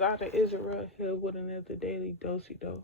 Assata Israel here with another daily doce dose.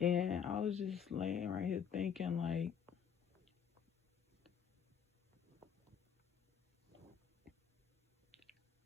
And I was just laying right here thinking, like,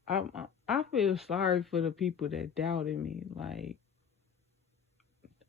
I feel sorry for the people that doubted me. Like,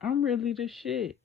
I'm really the shit.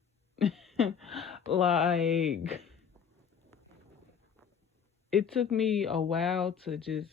Like, it took me a while to just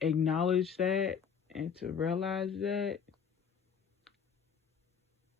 acknowledge that and to realize that.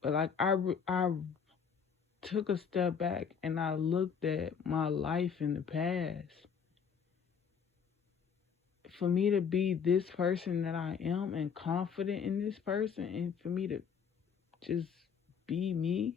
But like, I took a step back and I looked at my life in the past. For me to be this person that I am and confident in this person, and for me to just be me,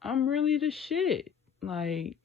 I'm really the shit. Like,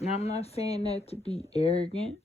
now I'm not saying that to be arrogant.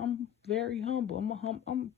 I'm very humble. I'm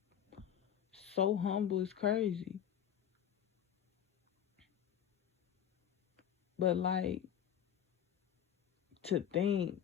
so humble it's crazy. But like, to think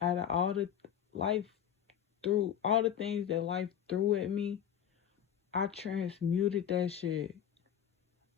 out of all the life through all the things that life threw at me, I transmuted that shit.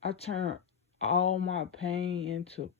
I turned all my pain into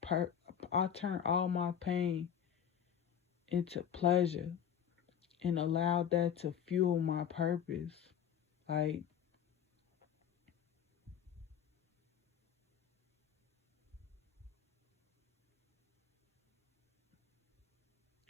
I turned all my pain into pleasure and allowed that to fuel my purpose. Like,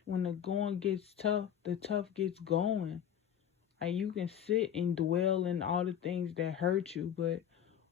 when the going gets tough, the tough gets going. Like, you can sit and dwell in all the things that hurt you, but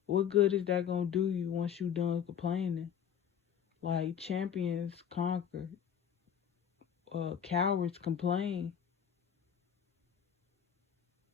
what good is that gonna do you once you done complaining? Like, champions conquer, cowards complain.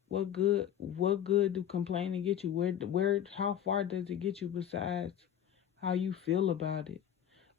What good do complaining get you? How far does it get you besides how you feel about it?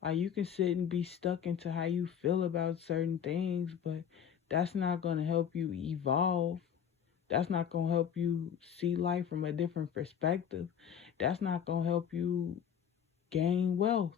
Like, you can sit and be stuck into how you feel about certain things, but that's not gonna help you evolve. That's not gonna help you see life from a different perspective. That's not gonna help you gain wealth.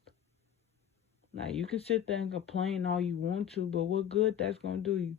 Now, you can sit there and complain all you want to, but what good that's gonna do you?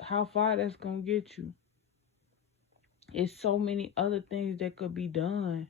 How far that's gonna get you? It's so many other things that could be done.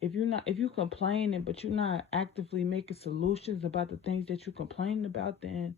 If you complaining but you're not actively making solutions about the things that you complaining about, then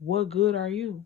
what good are you?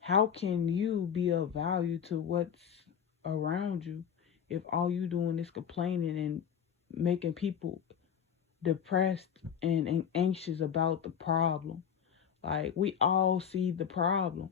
How can you be of value to what's around you if all you doing is complaining and making people depressed and anxious about the problem? Like, we all see the problem.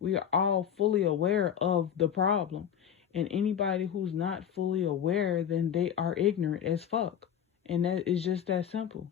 We are all fully aware of the problem. And anybody who's not fully aware, then they are ignorant as fuck. And that is just that simple.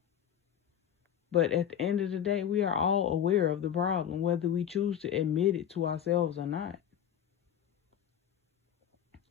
But at the end of the day, we are all aware of the problem, whether we choose to admit it to ourselves or not.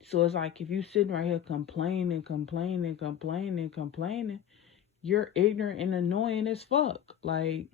So it's like, if you sitting right here complaining, you're ignorant and annoying as fuck. Like,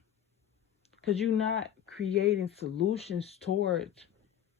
because you're not creating solutions towards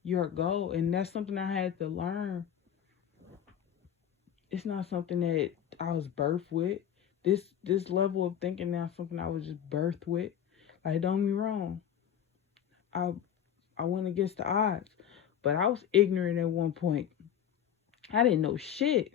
your goal. And that's something I had to learn. It's not something that I was birthed with. This level of thinking now something I was just birthed with. Like, don't get me wrong. I went against the odds. But I was ignorant at one point. I didn't know shit.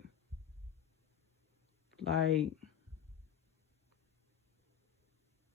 Like,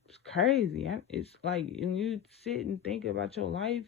it's crazy. It's like, when you sit and think about your life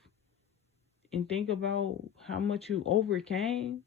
and think about how much you overcame,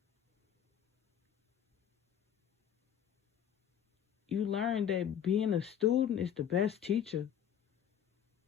you learn that being a student is the best teacher,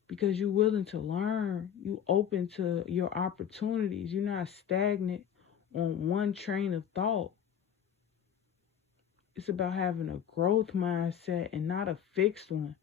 because you're willing to learn. You open to your opportunities. You're not stagnant on one train of thought. It's about having a growth mindset and not a fixed one.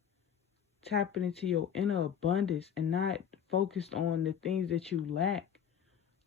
Tapping into your inner abundance and not focused on the things that you lack.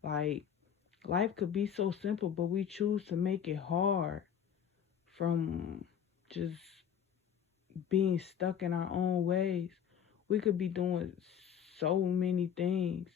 Like, life could be so simple, but we choose to make it hard from just being stuck in our own ways. We could be doing so many things,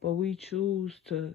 but we choose to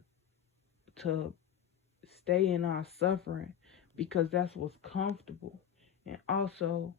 stay in our suffering because that's what's comfortable. And also,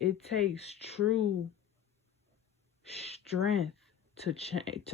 it takes true strength to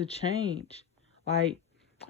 change. Like,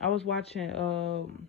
I was watching an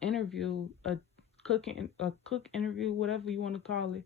interview, a cook interview, whatever you want to call it.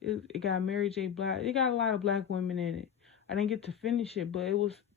It got Mary J. Blige. It got a lot of black women in it. I didn't get to finish it, but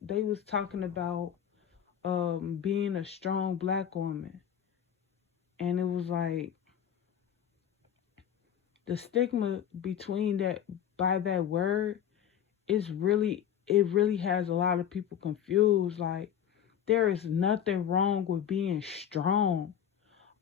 they was talking about being a strong black woman, and it was like the stigma between that by that word is really it really has a lot of people confused. Like, there is nothing wrong with being strong.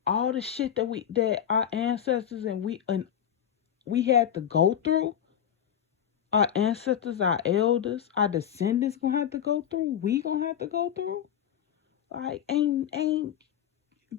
All the shit that our ancestors and we had to go through, our ancestors, our elders, our descendants gonna have to go through. We gonna have to go through. Like, ain't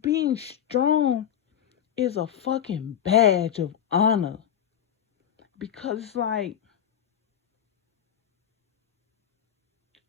being strong is a fucking badge of honor, because it's like,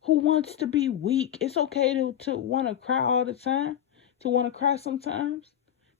who wants to be weak? It's okay to want to cry all the time, to want to cry sometimes.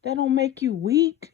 That don't make you weak.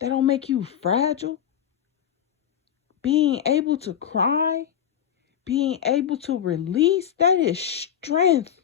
That don't make you fragile. Being able to cry, being able to release, that is strength.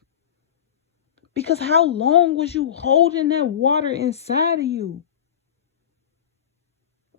Because how long was you holding that water inside of you?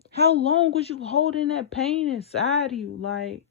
How long was you holding that pain inside of you? Like,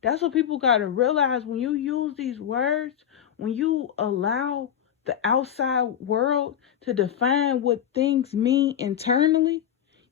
that's what people got to realize. When you use these words, when you allow the outside world to define what things mean internally,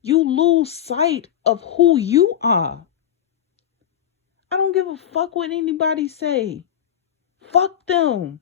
you lose sight of who you are. I don't give a fuck what anybody say. Fuck them.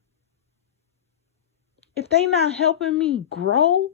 If they not helping me grow,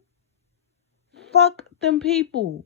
fuck them people.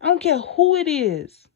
I don't care who it is.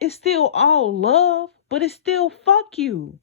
It's still all love, but it's still fuck you.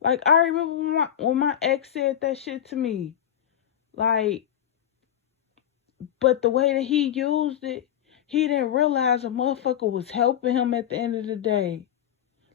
Like, I remember when my ex said that shit to me. Like, but the way that he used it, he didn't realize a motherfucker was helping him at the end of the day.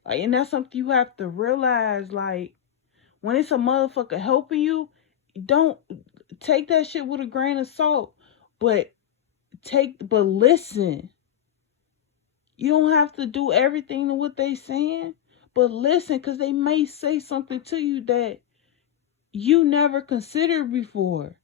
Like, and that's something you have to realize. Like, when it's a motherfucker helping you, don't take that shit with a grain of salt. But listen. You don't have to do everything to what they saying, but listen, because they may say something to you that you never considered before.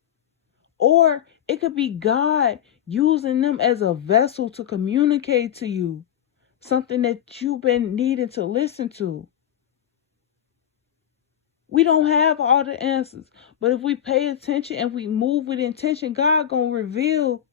Or it could be God using them as a vessel to communicate to you something that you've been needing to listen to. We don't have all the answers, but if we pay attention and we move with intention, God gonna reveal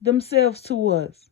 themselves to us.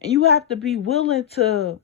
And you have to be willing to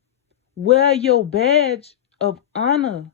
wear your badge of honor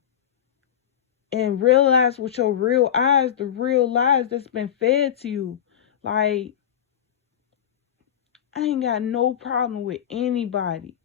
and realize with your real eyes the real lies that's been fed to you. Like, I ain't got no problem with anybody.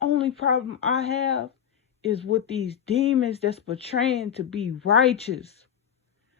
Only problem I have is with these demons that's portraying to be righteous.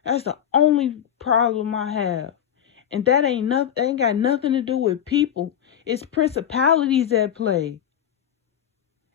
That's the only problem I have. And that ain't got nothing to do with people. It's principalities at play.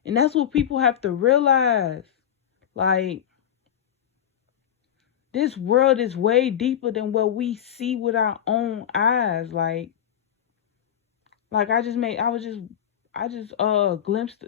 And that's what people have to realize. Like, this world is way deeper than what we see with our own eyes. Like I just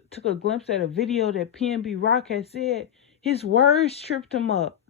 took a glimpse at a video that PNB Rock had said. His words tripped him up.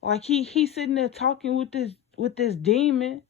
Like, he sitting there talking with this demon.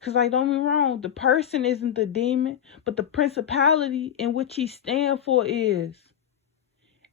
Cause, like, don't be wrong, the person isn't the demon, but the principality in which he stand for is.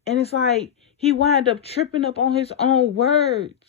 And it's like he wound up tripping up on his own words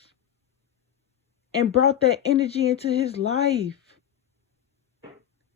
and brought that energy into his life.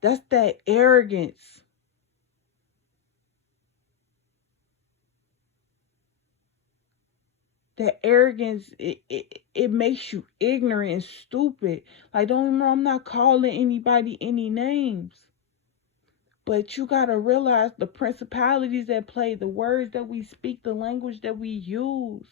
That's that arrogance. That arrogance, it makes you ignorant and stupid. Like, don't remember, I'm not calling anybody any names. But you got to realize the principalities that play, the words that we speak, the language that we use.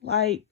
Like,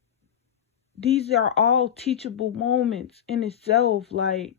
these are all teachable moments in itself. Like,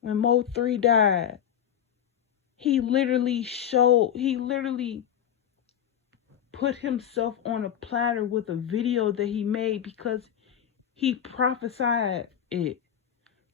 when Mo3 died, he literally put himself on a platter with a video that he made because He prophesied it.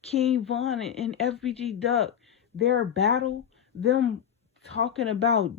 King Von and FBG Duck, their battle, them talking about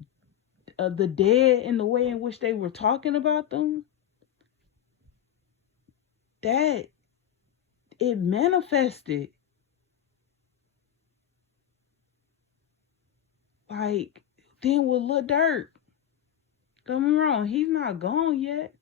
the dead and the way in which they were talking about them, that it manifested. Like, then with Lil Durk, don't get me wrong, he's not gone yet,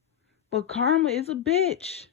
but karma is a bitch.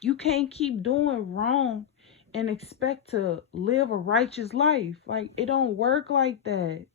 You can't keep doing wrong and expect to live a righteous life. Like, it don't work like that.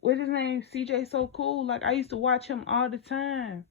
What's his name? CJ So Cool. Like, I used to watch him all the time.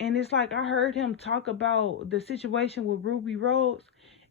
And it's like I heard him talk about the situation with Ruby Rose,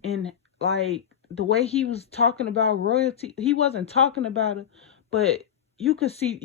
and like the way he was talking about royalty, he wasn't talking about it, but you can see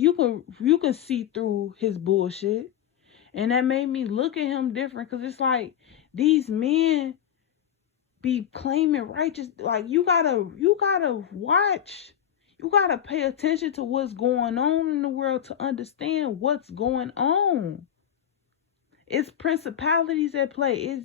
through his bullshit. And that made me look at him different, because it's like these men be claiming righteous. Like, you gotta watch, you gotta pay attention to what's going on in the world to understand what's going on. It's principalities at play.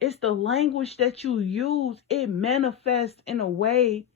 It's the language that you use. It manifests in a way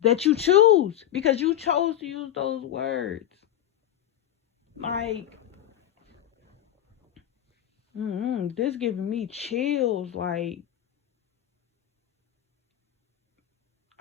that you choose, because you chose to use those words. Like, this giving me chills. Like,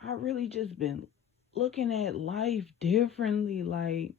I really just been looking at life differently. Like,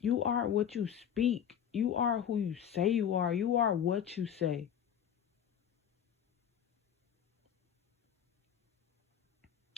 you are what you speak. You are who you say you are. You are what you say.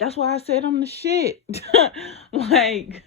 That's why I said I'm the shit. Like,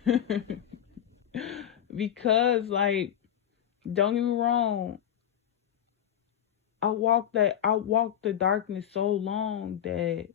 because, like, don't get me wrong, I walked the darkness so long that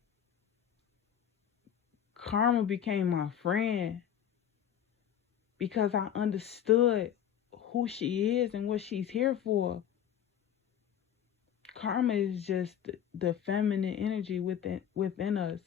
karma became my friend, because I understood who she is and what she's here for. Karma is just the feminine energy within us.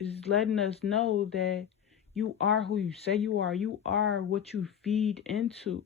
It's letting us know that you are who you say you are. You are what you feed into.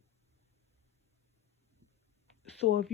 So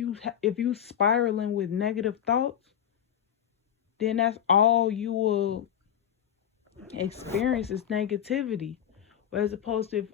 if you spiraling with negative thoughts, then that's all you will experience is negativity. But as opposed to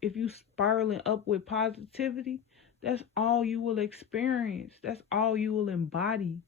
if you spiraling up with positivity, that's all you will experience. That's all you will embody.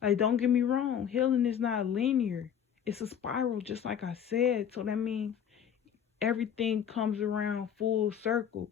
Like, don't get me wrong, healing is not linear. It's a spiral, just like I said. So that means everything comes around full circle.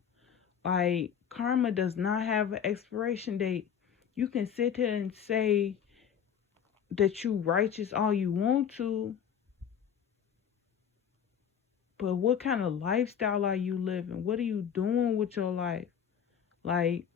Like, karma does not have an expiration date. You can sit here and say that you righteous all you want to, but what kind of lifestyle are you living? What are you doing with your life? Like,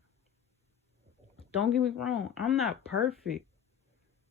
don't get me wrong, I'm not perfect.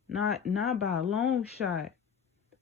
Not by a long shot.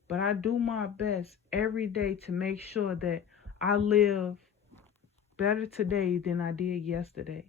But I do my best every day to make sure that I live better today than I did yesterday.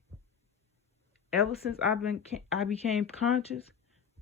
Ever since I became conscious,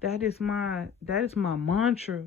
that is my mantra.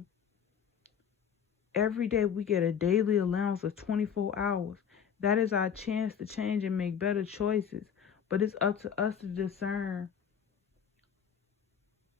Every day we get a daily allowance of 24 hours. That is our chance to change and make better choices. But it's up to us to discern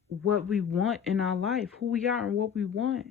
what we want in our life, who we are and what we want.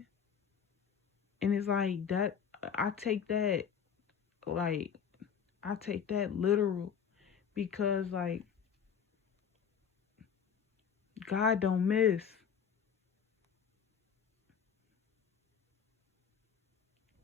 And it's like that, I take that like I take that literal, because, like, God don't miss.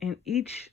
And each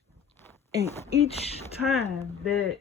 time that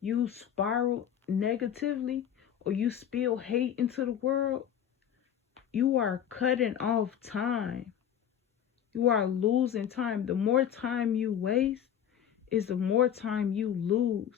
you spiral negatively or you spill hate into the world, you are cutting off time. You are losing time. The more time you waste is the more time you lose.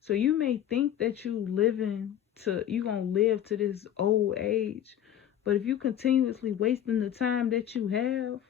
So you may think that you gonna live to this old age, but if you continuously wasting the time that you have,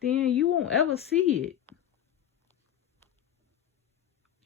then you won't ever see it.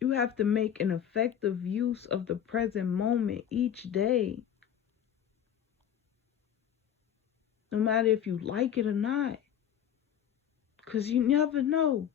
You have to make an effective use of the present moment each day. no matter if you like it or not. Because you never know.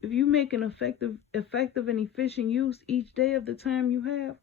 If you make an effective and efficient use each day of the time you have,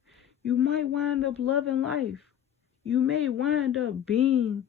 you might wind up loving life. You may wind up being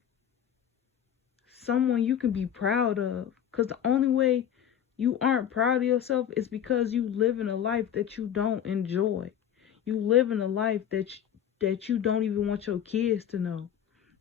someone you can be proud of. Because the only way you aren't proud of yourself is because you live in a life that you don't enjoy. You live in a life that you don't even want your kids to know.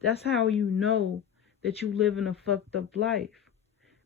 That's how you know that you live in a fucked up life.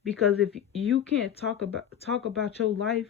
Because if you can't talk about your life,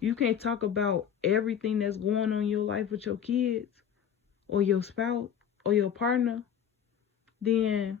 you can't talk about everything that's going on in your life with your kids or your spouse or your partner, then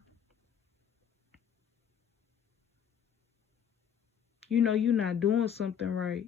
you know you're not doing something right.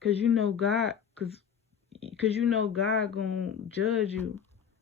Cause you know God, cause you know God gonna judge you.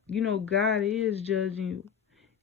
You know God is judging you,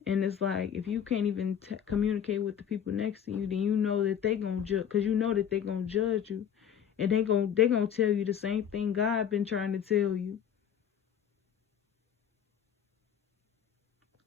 and it's like if you can't even communicate with the people next to you, then you know that they gonna judge. Cause you know that they gonna judge you, and they gonna tell you the same thing God been trying to tell you.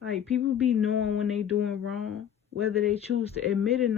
Like people be knowing when they doing wrong, whether they choose to admit it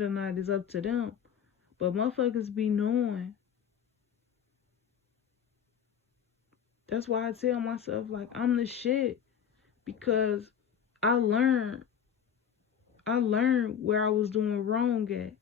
or not is up to them. But motherfuckers be knowing. That's why I tell myself like I'm the shit because I learned where I was doing wrong at,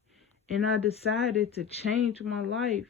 and I decided to change my life.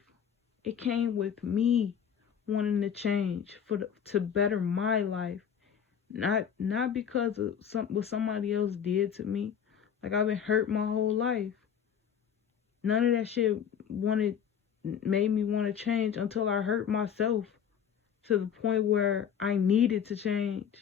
It came with me wanting to change to better my life, not because of what somebody else did to me. Like I've been hurt my whole life. None of that shit made me want to change until I hurt myself to the point where I needed to change,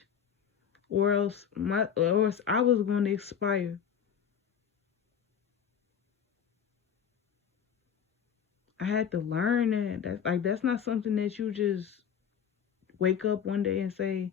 or else I was going to expire. I had to learn that. That's not something that you just wake up one day and say,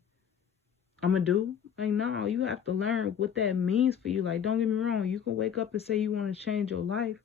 I'm gonna do. Like, no, you have to learn what that means for you. Like, don't get me wrong, you can wake up and say you want to change your life,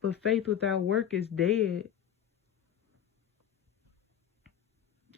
but faith without work is dead.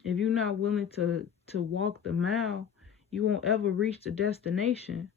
If you're not willing to walk the mile, you won't ever reach the destination.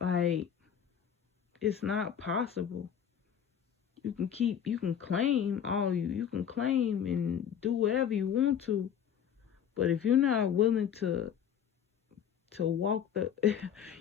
Like, it's not possible. You can claim you can claim and do whatever you want to, but if you're not willing to walk the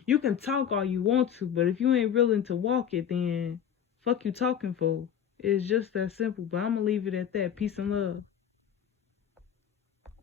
you can talk all you want to, but if you ain't willing to walk it, then fuck you talking for. It's just that simple. But I'm gonna leave it at that. Peace and love.